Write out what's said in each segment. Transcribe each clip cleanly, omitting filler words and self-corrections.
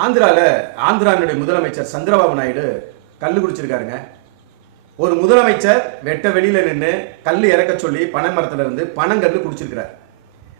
ஆந்திராவினுடைய முதலமைச்சர் சந்திரபாபு நாயுடு கல்லு குடிச்சிருக்காருங்க. ஒரு முதலமைச்சர் வெட்ட வெளியில நின்று கல்லு இறக்க சொல்லி பனை மரத்துல இருந்து பனங்கல்லு குடிச்சிருக்கிறார்.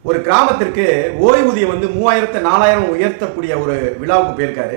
ஒரு கிராமத்திற்கு ஓய்வூதியம் 3000 4000 உயர்த்தக்கூடிய ஒரு விழாவுக்கு போயிருக்காரு.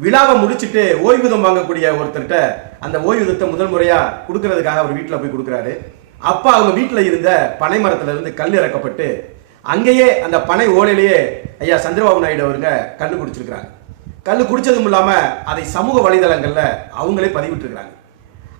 விழாவை முடிச்சுட்டு ஓய்வூதியம் வாங்கக்கூடிய ஒருத்தர்கிட்ட அந்த ஓய்வூதியத்தை முதல் முறையா கொடுக்கறதுக்காக அவர் வீட்டில் போய் கொடுக்குறாரு. அப்ப அவங்க வீட்டில் இருந்த பனை மரத்துல இருந்து கல் இறக்கப்பட்டு அங்கேயே அந்த பனை ஓலையிலேயே ஐயா சந்திரபாபு நாயுடு அவருங்க கல்லு குடிச்சிருக்கிறாங்க. கல்லு குடிச்சதும் இல்லாம அதை சமூக வலைதளங்கள்ல அவங்களே பதிவிட்டு இருக்கிறாங்க.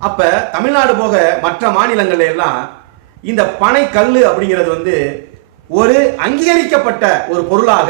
அப்ப தமிழ்நாடு போக மற்ற மாநிலங்கள்ல எல்லாம் இந்த பனை கல்லு அப்படிங்கிறது ஒரு அங்கீகரிக்கப்பட்ட ஒரு பொருளாக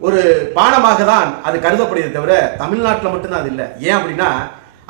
ஒரு பானமாக தான் அது கருதப்படுகிறத தவிர தமிழ்நாட்டில் மட்டும்தான் அது இல்லை. ஏன் அப்படின்னா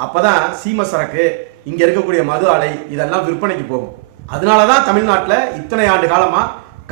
அப்பதான் சீம சரக்கு இங்க இருக்கக்கூடிய மது ஆலை இதெல்லாம் விற்பனைக்கு போகும். அதனாலதான் தமிழ்நாட்டில் இத்தனை ஆண்டு காலமா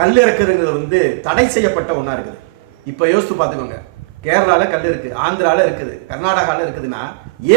கல் இறக்குறது தடை செய்யப்பட்ட ஒன்றா இருக்குது. இப்ப யோசித்து பார்த்துக்கோங்க, கேரளால கல் இருக்கு, ஆந்திரால இருக்குது, கர்நாடகால இருக்குதுன்னா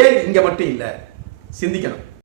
ஏன் இங்க மட்டும் இல்லை? சிந்திக்கணும்.